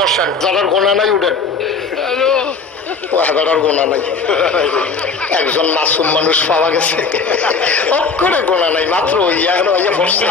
বসেন, যারা গোনা নাই উঠেন। ও হেবাটার গোনা নাই। একজন মাসুম মানুষ পাওয়া গেছে, অক্ষরে গোনা নাই, মাত্র ইয়া হলো ইয়ে বসছে।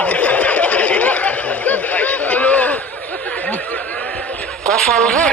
কপাল রে,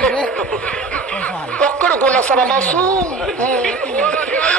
অক্ষরে গোনা ছাড়া মাসুম।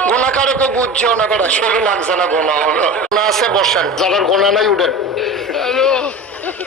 গোনা কারকে বুঝছেও না, বেটা শরীর লাগছে না গোনা হলো। গোনা আছে বসেন, যারা গোনা নাই উঠেন।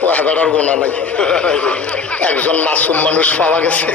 ও হেবাটার গোনা নাই। একজন মাসুম মানুষ পাওয়া গেছে,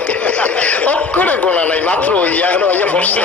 অক্ষরে গোনা নাই, মাত্র ইয়া হলো ইয়ে বসছে।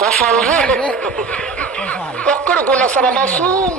কপাল রে, অক্ষরে গোনা ছাড়া মাসুম।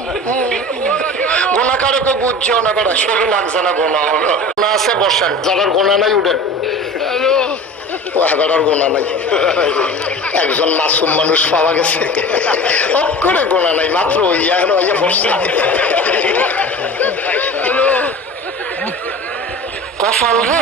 গোনা কারকে বুঝছেও না, বেটা শরীর লাগছে না গোনা হলো। গোনা আছে বসেন, যারা গোনা নাই উঠেন। ও হেবাটার গোনা নাই। একজন মাসুম মানুষ পাওয়া গেছে, অক্ষরে গোনা নাই, মাত্র ইয়া হলো ইয়ে বসছে। কপাল রে,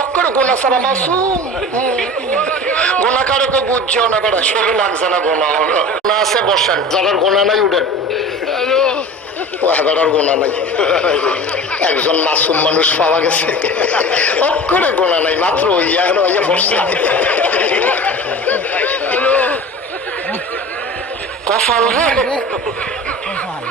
অক্ষরে গোনা ছাড়া মাসুম। গোনা কারকে বুঝছেও না, বেটা শরীর লাগছে না গোনা হলো। গোনা আছে বসেন, যারা গোনা নাই উঠেন। ও হেবাটার গোনা নাই। একজন মাসুম মানুষ পাওয়া গেছে, অক্ষরে গোনা নাই, মাত্র ইয়া হলো ইয়ে বসছে। কপাল রে,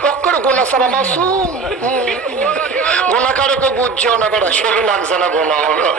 অক্ষরে গোনা ছাড়া মাসুম। গোনা কারকে বুঝছেও না, বেটা শরীর লাগছে না গোনা হলো।